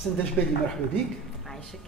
سندة جبالي مرحبا بك. عايشك.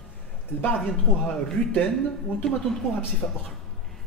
البعض ينطقوها روتين وانتم تنطقوها بصفه اخرى.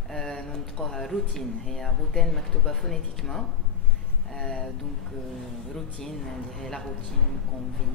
ننطقوها روتين، هي روتين مكتوبه فونيتيكمون. دونك روتين اللي هي لا روتين كون في.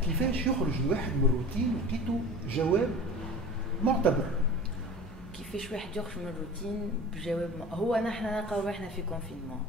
كيفاش يخرج الواحد من الروتين لقيتو جواب معتبر؟ كيفاش واحد يخرج من الروتين بجواب هو نحن نلقاو روحنا في كونفينمون.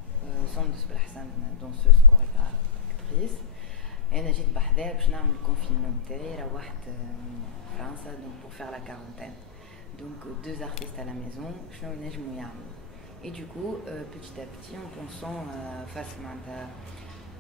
سندس بالحسن دونسوز كوريغرافيس. انا جيت بحذا باش نعمل الكونفينمون تاعي، روحت فرنسا دونك بور فير لا كارونتين. Donc deux artistes à la maison, شنو نجمو يعملوا. Et du coup, petit à petit, en pensant face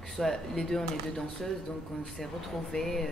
que soit les deux, on est deux danseuses, donc on s'est retrouvés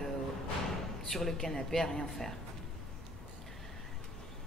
sur le canapé à rien faire.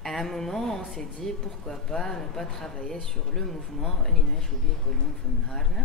À un moment, on s'est dit pourquoi pas ne pas travailler sur le mouvement Lina Choubi Kolon Fenharna.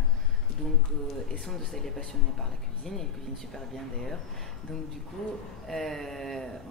Donc, et son de elle est passionnée par la cuisine, elle cuisine super bien d'ailleurs. Donc du coup,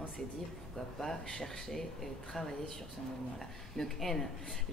on s'est dit pourquoi pas chercher et travailler sur ce mouvement-là. Donc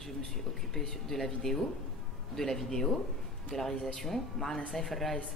je me suis occupée de la vidéo, de la réalisation, Marna Saif Rais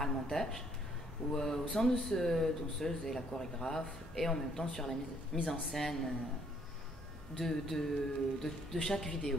à le montage, ou sans danseuse et la chorégraphe, et en même temps sur la mise en scène de chaque vidéo.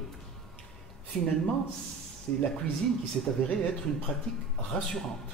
Finalement, c'est la cuisine qui s'est avérée être une pratique rassurante.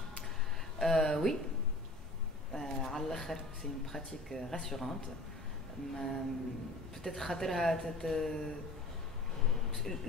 Oui. C'est une pratique rassurante. Peut-être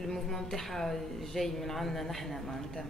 le mouvement تاعها جاي من عندنا نحنا معناتها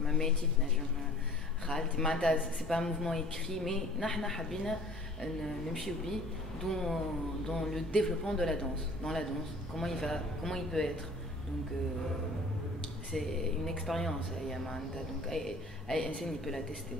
ما ماتت نجم خالتي معناتها c'est pas un mouvement écrit mais نحنا حبينا نمشيو بيه dans le développement de la danse, comment il peut être. Donc c'est une expérience donc il peut la tester.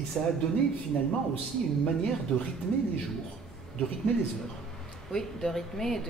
Et ça a donné finalement aussi une manière de rythmer les jours, de rythmer les heures. Oui, de rythmer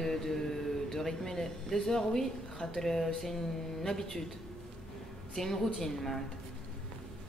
les heures, oui. C'est une habitude, c'est une routine.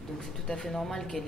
Donc c'est tout à fait normal qu'il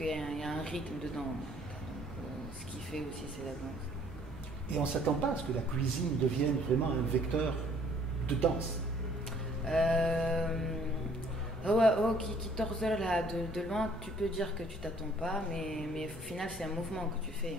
y a un rythme dedans. Donc, ce qui fait aussi, c'est la danse. Et on ne s'attend pas à ce que la cuisine devienne vraiment un vecteur de danse. Qui t'observe là de loin, tu peux dire que tu t'attends pas, mais au final c'est un mouvement que tu fais.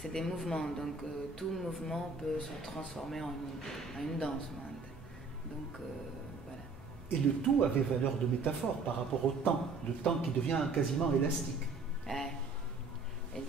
C'est des mouvements, donc tout mouvement peut se transformer en une danse. Donc voilà. Et le tout avait valeur de métaphore par rapport au temps, le temps qui devient quasiment élastique.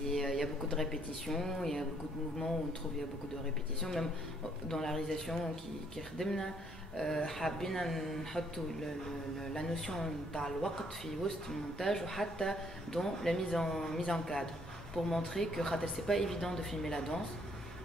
Il y a beaucoup de répétitions, il y a beaucoup de mouvements où on trouve il y a beaucoup de répétitions, même dans la réalisation qui خدمنا حابين نحطوا la notion تاع الوقت في وسط المونتاج وحتى dans la mise en cadre pour montrer que c'est pas évident de filmer la danse.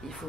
Il faut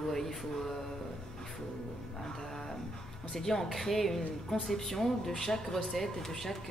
on s'est dit on crée une conception de chaque recette et de chaque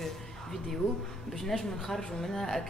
vidéo باش نجموا نخرجوا منها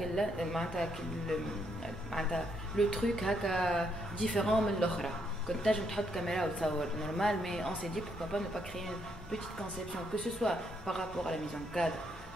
معناتها le truc هكا différent من الاخرى. كنت تنجم تحط كاميرا وتصور normal, mais on s'est dit pourquoi pas ne pas créer une petite conception, que ce soit par rapport à la mise en cadre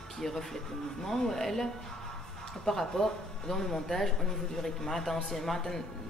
qui reflète le mouvement ou par rapport dans le montage au niveau du rythme.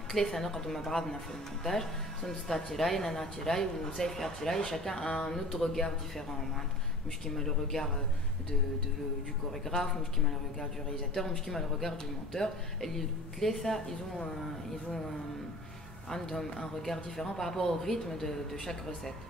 ثلاثة نقعدوا مع بعضنا في المونتاج، سندس تاعتي نانا تاعي وسيف تاعي، chacun a un autre regard différent. مش كيما le regard du chorégraphe, مش كيما le regard du réalisateur, مش كيما le regard du monteur. الثلاثة ils ont un regard différent par rapport au rythme de chaque recette.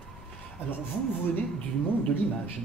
Alors vous venez du monde de l'image.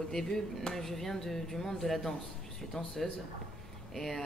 Au début, je viens du monde de la danse. Je suis danseuse. Et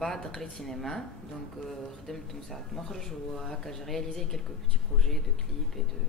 بعد قريت cinéma, donc خدمت مساعد مخرج وهكا j'ai réalisé quelques petits projets de clips et de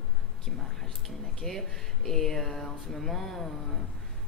كيما حاجات كيما هكا. Et en ce moment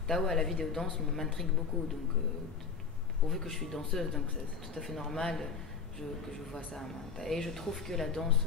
la vidéo danse m'intrigue beaucoup, donc pourvu que je suis danseuse, donc c'est tout à fait normal que je vois ça. Et je trouve que la danse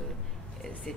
c'est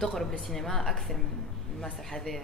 تقرب للسينما أكثر من المسرح هذا.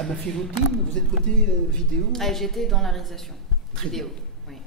أما في روتين vous êtes côté vidéo. J'étais dans la réalisation vidéo. Oui.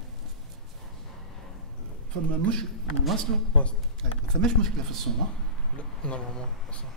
فما مش واصلوا ما فماش مشكلة في الصون. لا نورمالمون صح.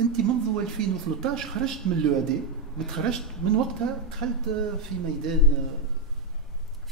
أنت منذ 2013 خرجت من لو أدي، تخرجت من وقتها دخلت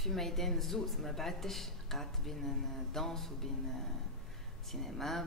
في ميدان الزوز، ما بعدتش قعدت بين دانس وبين سينما.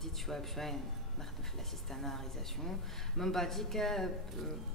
بديت شوي بشوي نخدم في l'assistanalisation من بعديك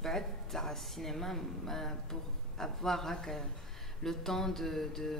بعدت على السينما pour avoir le temps de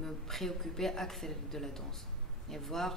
me préoccuper أكثر de la danse et voir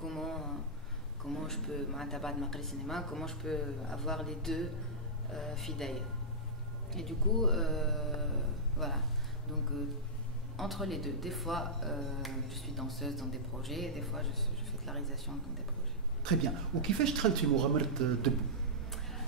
comment je peux بعد ما قريت cinéma comment je peux avoir les deux fidèles et du coup voilà donc entre les deux des fois je suis danseuse dans des projets et des fois je fais de la réalisation dans des projets. Très bien. وكيفاش دخلت في مغامرة دبو؟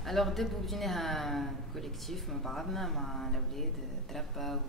Alors دبو بديناها كوليكتيف مع بعضنا مع الاولاد تربا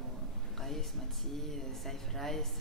وقيس ماتي سيف رايس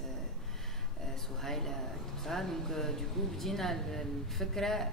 سهيلة tout ça donc du coup بدينا الفكرة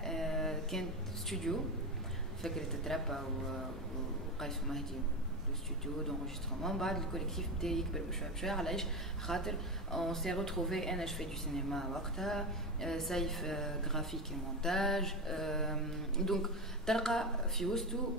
كانت استوديو فكرة تربا وقيس ومهدي studio d'enregistrement بعد الكوليكتيف بدا يكبر بشويه بشويه علاش خاطر on s'est retrouvé انا je fais du cinéma وقتها سيف graphique et montage donc تلقى في وسطو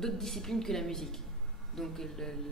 d'autres disciplines que la musique donc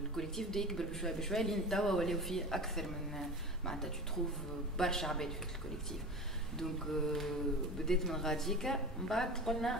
الكوليكتيف بدا يكبر بشويه بشويه لين توا ولاو فيه اكثر من معناتها tu trouves برشا عباد في الكوليكتيف دونك بديت من غاديكا من بعد قلنا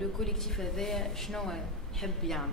لو كوليكتيف هذا شنو يحب يعمل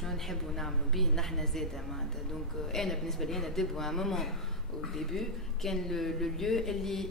شنو نحبوا نعملوا به نحنا زاده معناتها دونك انا بالنسبه لي انا دبو à un moment au début كان لو ليو اللي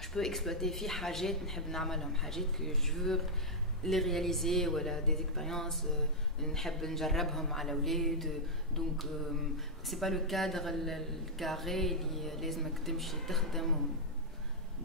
je peux exploiter فيه حاجات نحب نعملهم حاجات que je veux les réaliser ولا des expériences نحب نجربهم على الاولاد دونك c'est pas le cadre الكاري اللي لازمك تمشي تخدم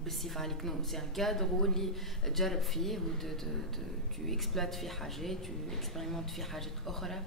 بالصفة عليك نو سي ان كادر اللي تجرب فيه و تو اكسبلوت فيه حاجات تو اكسبيريمونت فيه حاجات اخرى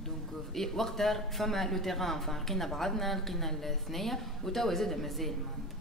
دونك وقتها فما لو تيران لقينا بعضنا لقينا الثنيه وتوا زاد مازال معناتها.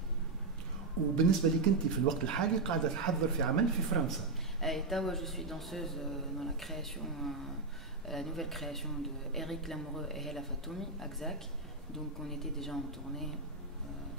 وبالنسبه لك انت في الوقت الحالي قاعده تحضر في عمل في فرنسا؟ اي توا جو سوي دانسوز dans la création la nouvelle création de Eric Lamoureux et Hela Fatoumi à Gzac donc on était déjà en tournée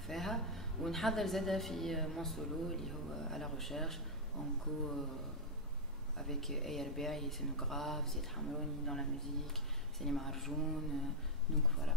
فيها ونحضر زاده في مون سولو اللي هو على ريشيرش اون كو avec Ayer Berry, scénographe, Ziad Hamroni dans la musique, Salim Arjoun, donc voilà.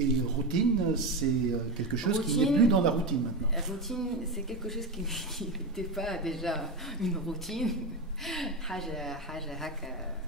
Et routine, c'est quelque chose qui n'est plus dans la routine maintenant. La routine, c'est quelque chose qui n'était pas déjà une routine. حاجة هكا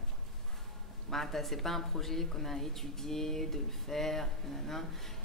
معناتها c'est pas un projet qu'on a étudié de le faire,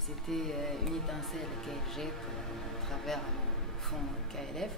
c'était une étincelle qu'elle jette à travers le fond KLF.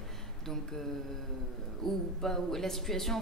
Donc ou la situation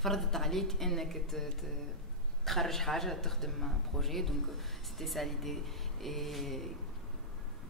فرضت عليك انك تخرج حاجه تخدم بروجي دونك سيتي سا ليدي اي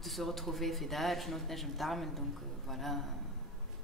دو سو retrouver في دار شنو تنجم تعمل دونك فوالا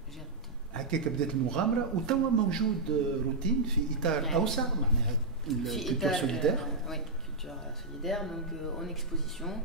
جربت هكاك بدات المغامره وتوا موجود روتين في اطار اوسع معناها الكولتور سوليدير وي كولتور سوليدير دونك اون اكسبوزيسيون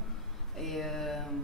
et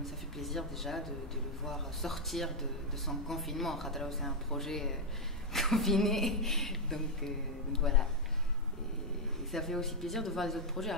ça fait plaisir déjà de le voir sortir de son confinement. C'est un projet confiné, donc voilà. Et ça fait aussi plaisir de voir les autres projets.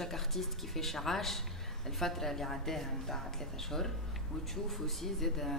Chaque artiste qui fait Charache, الفترة اللي عداها نتاع 3 أشهر وتشوف aussi زاد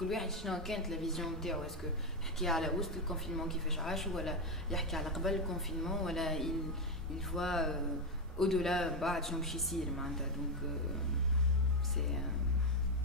كل واحد شنو كانت لا فيزيون نتاعو اسكو يحكي على وسط الكونفينمون كيفاش عاش ولا يحكي على قبل الكونفينمون ولا il voit au-delà بعد شنو باش يصير معناتها دونك سي.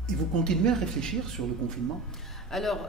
Et vous continuez à réfléchir sur le confinement? Alors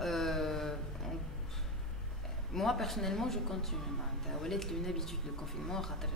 moi personnellement je continue معناتها ولات une habitude le confinement خاطر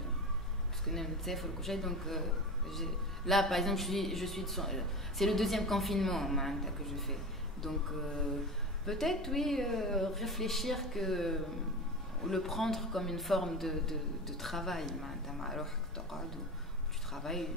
parce que نسافر وكل شيء donc là par exemple je suis c'est le deuxième confinement معناتها que je fais donc peut-être oui réfléchir que ou le prendre comme une forme de travail معناتها مع روحك تقعد tu travailles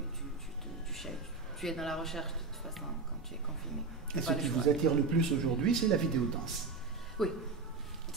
tu es dans la recherche de toute façon quand tu es confiné. Et ce qui vous attire le plus aujourd'hui, c'est la vidéodanse. Oui,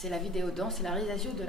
c'est la vidéodanse, c'est la réalisation de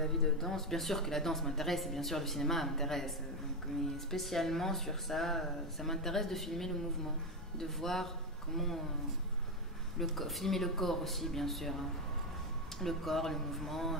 la vidéodanse. Bien sûr que la danse m'intéresse et bien sûr le cinéma m'intéresse. Donc, mais spécialement sur ça, ça m'intéresse de filmer le mouvement, de voir comment filmer le corps aussi bien sûr. Hein. Le corps, le mouvement,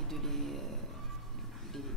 et de les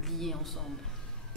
lier ensemble.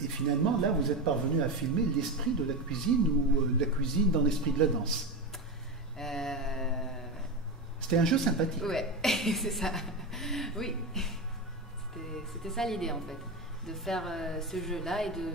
Et finalement, là, vous êtes parvenu à filmer l'esprit de la cuisine ou la cuisine dans l'esprit de la danse. C'était un jeu sympathique. Ouais, c'est ça. Oui, c'était ça l'idée en fait, de faire ce jeu-là et de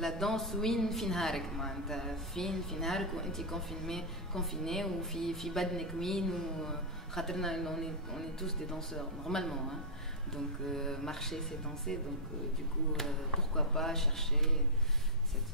la danse وين في نهارك معناتها فين في نهارك وانت confiné وفي بدنك وين وخاطرنا on est tous des danseurs normalement hein. Donc marcher c'est danser donc du coup pourquoi pas chercher cette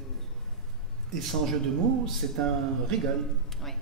Et sans jeu de mots, c'est un régal. Oui,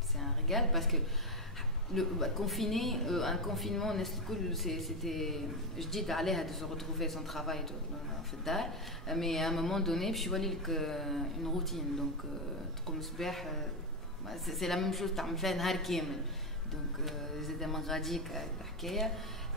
c'est un régal parce que confiné, un confinement, c'était, je dis d'aller de se retrouver son travail mais à un moment donné, je suis allée une routine, donc c'est la même chose, tu fais un har كامل, donc c'était mon radic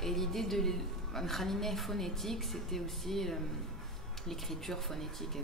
et l'idée de خليناه phonétique, c'était aussi l'écriture phonétique,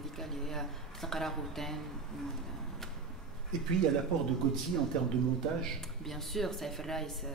Et puis il y a l'apport de Gotzi en termes de montage. Bien sûr, Saïf Raïs,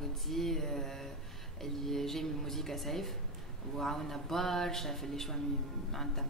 Gotzi, اللي جاي من الموسيقى سايف وعاونا برشا في اللي شوى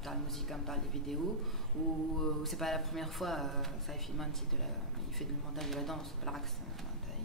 نتاع الموسيقى نتاع لي فيديو و c'est pas la première fois Saïf il fait du montage de la danse, بالعكس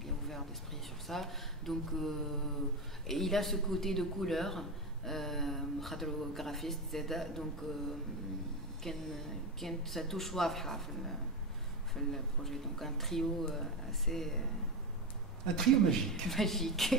il est ouvert d'esprit sur ça, donc et il a ce côté de couleur خاطر graphiste زادا, donc كان ça touche واضحة في le projet, donc un trio assez un trio magique. Magique.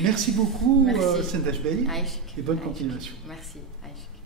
Merci beaucoup Merci. Senda Jbeili et bonne continuation. Merci Aïchik.